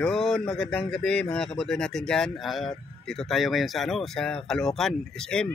Yun, magandang gabi mga kabudoy natin dyan. At dito tayo ngayon sa sa Caloocan, SM.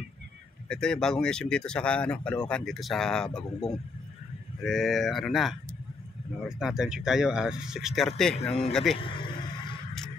Ito yung bagong SM dito sa Caloocan, dito sa Bagongbong. Ano oras na, time check tayo, 6:30 ng gabi.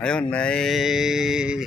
Ayun, may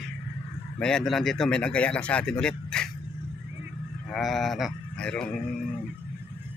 ano lang dito, may nag-aya lang sa atin ulit. Mayroong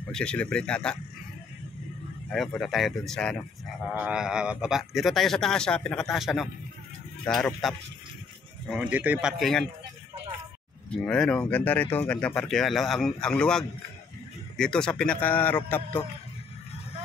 magse-celebrate ata. Ayun, punta tayo dun sa sa baba. Dito tayo sa taas, sa pinakataas sa rooftop. Dito yung parkingan. Ayun, ganda rito, gandang parkingan. Ang luwag. Dito sa pinaka rooftop to.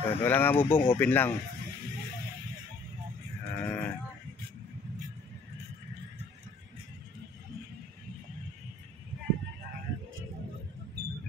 Ayun, wala nga bubong, open lang.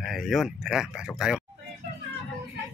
Ayun, tara, pasok tayo.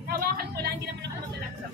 Hawakan ko lang, hindi naman ako magalag sa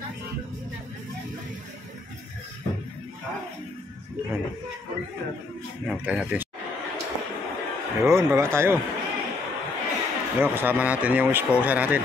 tayo natin. Ayun, baba tayo. Ayun, kasama natin yung esposa natin.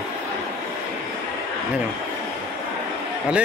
Ayun.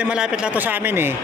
Malapit na to sa amin eh.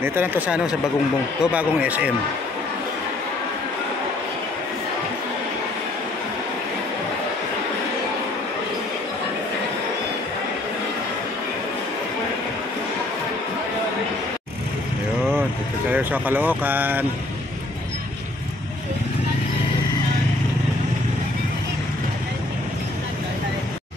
Dito lang to sa sa Bagongbong. To bagong SM. Dito tayo sa Caloocan.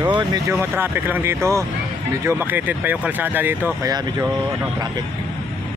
Yun, medyo matraffic lang dito. Medyo makitid pa yung kalsada dito, kaya medyo traffic.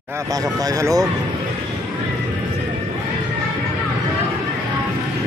Pasok tayo sa loob.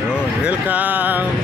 Yun, welcome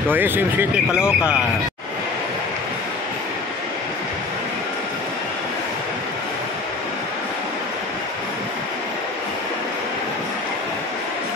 to SM City, Caloocan.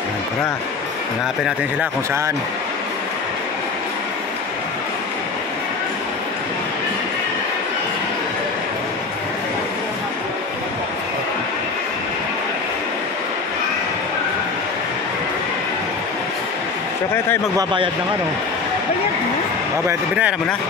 Yan, tara, hanapin natin sila kung saan. So kaya tayo magbabayad ng Bayad mo? Babayad, binayaran mo na?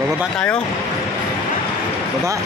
Bababa tayo? Baba?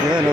Ayan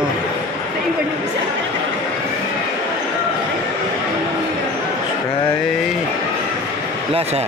Sky Plaza.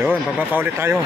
Yun, bababa ulit tayo.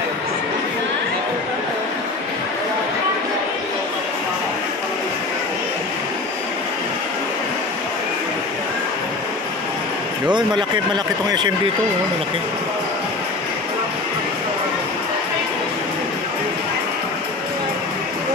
Yun, malaki tong SM dito, malaki.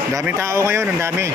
Daming tao ngayon, ang dami.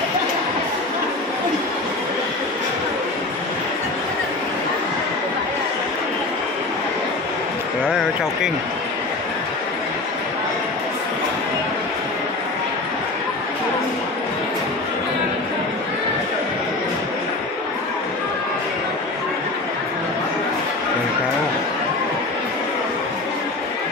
Ay, choking.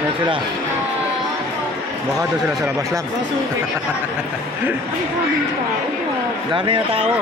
Yan sila. Baka doon sila sa labas lang. Dami na tao.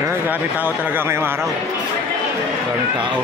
Dami tao talaga ngayong araw. Dami tao.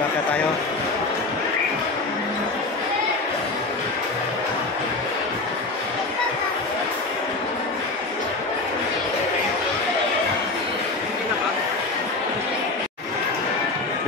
Kaka tayo.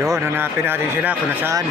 Yun, hanapin natin sila kung nasaan.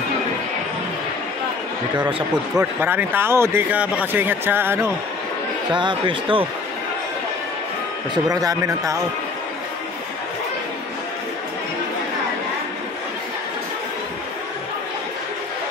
Dito raw sa food court. Maraming tao, di ka makasingit sa ano, sa pwesto. Sobrang dami ng tao.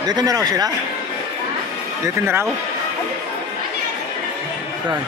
Dito na raw sila? Dito na raw? Saan?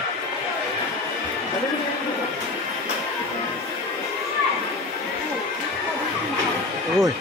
Uy.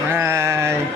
Hi.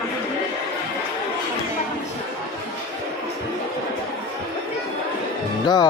Hello.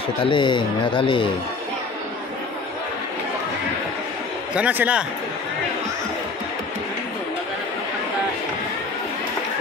Si Taling, Taling. Sana sila?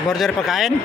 Order pagkain?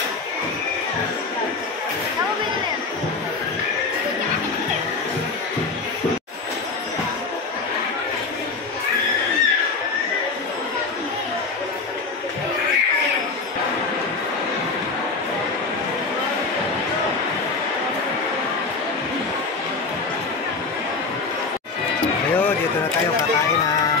Ayun, dito na tayo kakain na.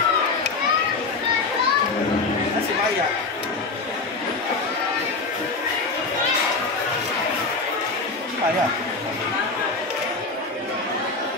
Si Maya. Maya.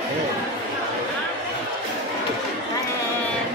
Ayun. Kain.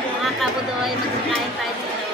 Mga kabudoy, magsakain tayo dito.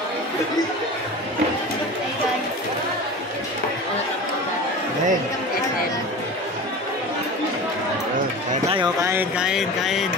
Hey guys. Ayun. SM. Kain tayo, kain.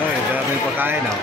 Ay, daming pagkain, oh.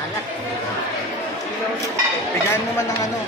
Alat. Bigyan mo man ng ano.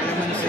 Alamansi.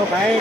Oh, kain.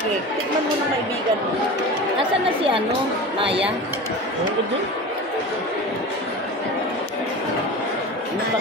Sige, tikman mo ng kaibigan mo. Nasaan na si Maya? Oo, doon. Ano ba?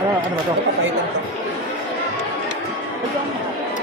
Ano ba to?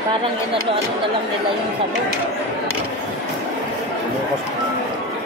Parang inano-ano na lang nila yung sabon.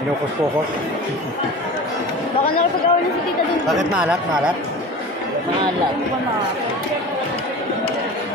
Inukos-pukos. Baka nakapag-awa na si tita dun. Bakit malat? Mahalat.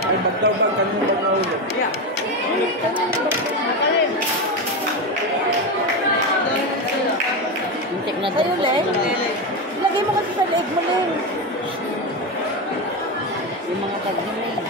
Ay, magdawag ka nung mag-ulit. Yeah. Muntik na din po sila. Lagay mo kasi sa leg mo lang. Yung mga bag nila eh.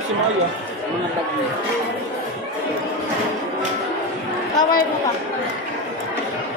Si Maya. Mga bag nila. Kaway mo ka.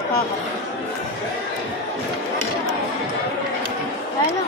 Kaka. Ano?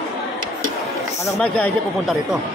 Alam mo, kaya hindi pupunta rito. Ano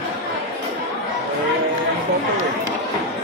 daw po eh.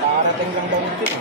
Nakarating lang daw dito.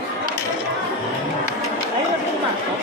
Ay, wag mo pumasok.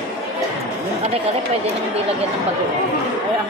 Yung kare-kare pwede nang hindi lagyan ng bago. Ayan.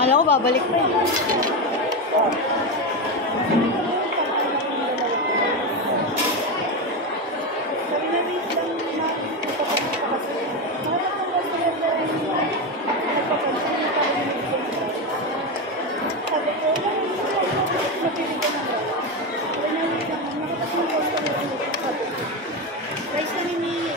Alam ko, babalik pa eh.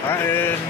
Kain.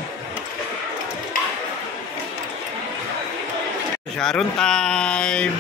Sharon time.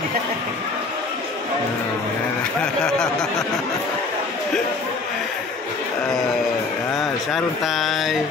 Sharon time.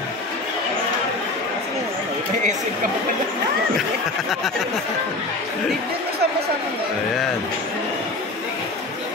May isip ka pa pala. Hindi din masama-sama na. Ayan.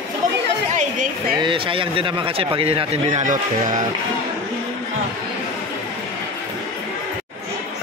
So, pag ikaw si IJ, sir? Sayang din naman kasi pag hindi natin binalot.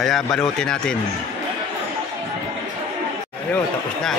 Kaya balutin natin. Ayun, tapos na.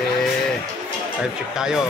Eh, time check tayo.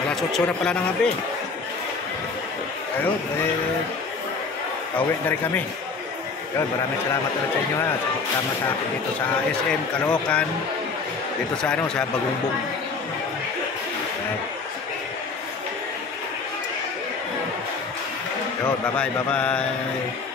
Wala sutso na pala ng gabi. Ayun, pauwi na rin kami. Ayun, maraming salamat ulit sa inyo ha. Sama sa akin dito sa SM, Caloocan. Dito sa ano, sa Bagumbong. Ayun, bye-bye.